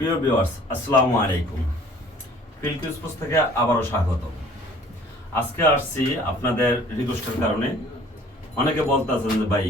প্রিয় ভিউয়ার্স, আসসালামু আলাইকুম। ফিল্ড স্পোর্টস থেকে আবারও স্বাগত। আজকে আসছি আপনাদের রিকোয়েস্টের কারণে। অনেকে বলতেছেন যে ভাই,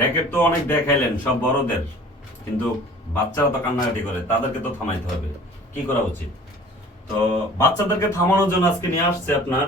র্যাকেট তো অনেক দেখাইলেন সব বড়দের, কিন্তু বাচ্চারা তো কান্নাকাটি করে, তাদেরকে তো থামাইতে হবে, কি করা উচিত? তো বাচ্চাদেরকে থামানোর জন্য আজকে নিয়ে আসছে আপনার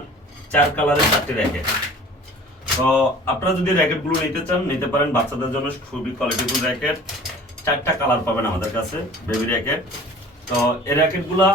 4 কালারের 4টি র্যাকেট। তো আপনারা যদি র্যাকেটগুলো নিতে চান নিতে পারেন। বাচ্চাদের জন্য খুবই কোয়ালিটিফুল র্যাকেট, 4টা কালার পাবেন আমাদের কাছে, বেবি র্যাকেট। তো এই র্যাকেটগুলা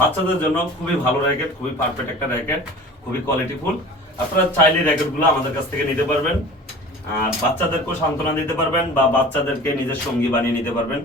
বাচ্চাদের জন্য খুবই ভালো র্যাকেট, খুবই পারফেক্ট একটা র্যাকেট, খুবই কোয়ালিটিফুল। আপনারা চাইলে র্যাকেটগুলো আমাদের কাছ থেকে নিতে পারবেন, আর বাচ্চাদেরকেও সান্ত্বনা দিতে পারবেন বা বাচ্চাদেরকে নিজের সঙ্গী বানিয়ে নিতে পারবেন,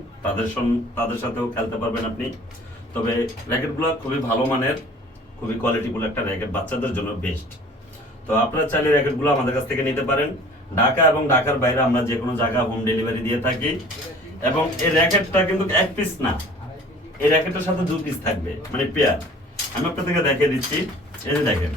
তাদের সাথেও খেলতে পারবেন আপনি। তবে র্যাকেটগুলো খুবই ভালো মানের, খুবই কোয়ালিটিফুল একটা র্যাকেট, বাচ্চাদের জন্য বেস্ট। তো আপনারা চাইলে র্যাকেটগুলো আমাদের কাছ থেকে নিতে পারেন। ঢাকা এবং ঢাকার বাইরে আমরা যে কোনো জায়গায় হোম ডেলিভারি দিয়ে থাকি। এবং এই র্যাকেটটা কিন্তু এক পিস না, এই র্যাকেটের সাথে 2 পিস থাকবে, মানে পেয়ার। আমি আপনাদেরকে দেখিয়ে দিচ্ছি, এই যে দেখেন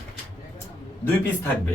2 পিস থাকবে।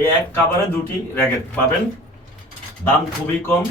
এই এক কাভারে 2টি র্যাকেট পাবেন। দাম খুবই কম,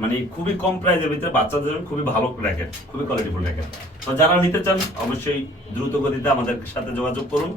মানে খুবই কম প্রাইসের ভিতরে বাচ্চাদের জন্য খুবই ভালো র্যাকেট, খুবই কোয়ালিটিফুল র্যাকেট। তো যারা নিতে চান অবশ্যই দ্রুত গতিতে আমাদের সাথে যোগাযোগ করুন।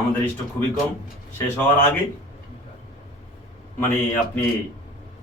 আমাদের স্টক খুবই কম, শেষ হওয়ার আগে মানে আপনি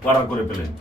অর্ডার করে ফেলেন।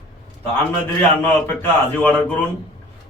তো আন্না অপেক্ষা আজই অর্ডার করুন।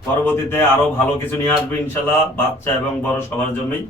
পরবর্তীতে আরো ভালো কিছু নিয়ে আসবে ইনশাল্লাহ, বাচ্চা এবং বড় সবার জন্যই।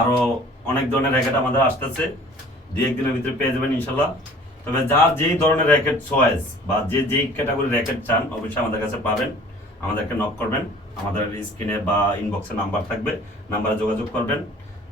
আরো অনেক ধরনের র্যাকেট আমাদের আসতেছে, 2-1 দিনের ভিতরে পেয়ে যাবেন ইনশাল্লাহ। তবে যার যেই ধরনের র্যাকেট চয়েস বা যেই ক্যাটাগরি র্যাকেট চান অবশ্যই আমাদের কাছে পাবেন। আমাদেরকে নক করবেন, আমাদের স্ক্রিনে বা ইনবক্সে নাম্বার থাকবে, নাম্বারে যোগাযোগ করবেন।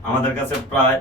আমাদের কাছে প্রায়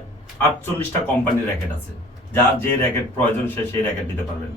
48টা কোম্পানির র্যাকেট আছে, যার যে র্যাকেট প্রয়োজন সে সেই র্যাকেট দিতে পারবেন।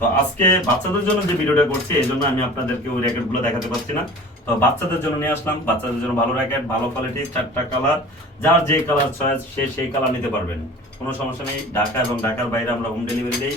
তো আজকে বাচ্চাদের জন্য যে ভিডিওটা করছি এই জন্য আমি আপনাদেরকে ওই র্যাকেটগুলো দেখাতে পারছি না। তো বাচ্চাদের জন্য নিয়ে আসলাম, বাচ্চাদের জন্য ভালো র্যাকেট, ভালো কোয়ালিটি, 4টা কালার, যার যে কালার চয়েস সে সেই কালার নিতে পারবেন, কোনো সমস্যা নেই। ঢাকা এবং ঢাকার বাইরে আমরা হোম ডেলিভারি দিই।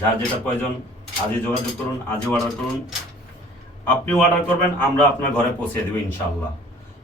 যার যেটা প্রয়োজন আজই যোগাযোগ করুন, আজই অর্ডার করুন। আপনি অর্ডার করবেন, আমরা আপনার ঘরে পৌঁছে দেবো ইনশাআল্লাহ।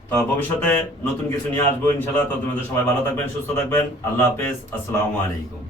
তো ভবিষ্যতে নতুন কিছু নিয়ে আসবো ইনশাআল্লাহ। তো তোমাদের সবাই ভালো থাকবেন, সুস্থ থাকবেন। আল্লাহ হাফেজ, আসসালামু আলাইকুম।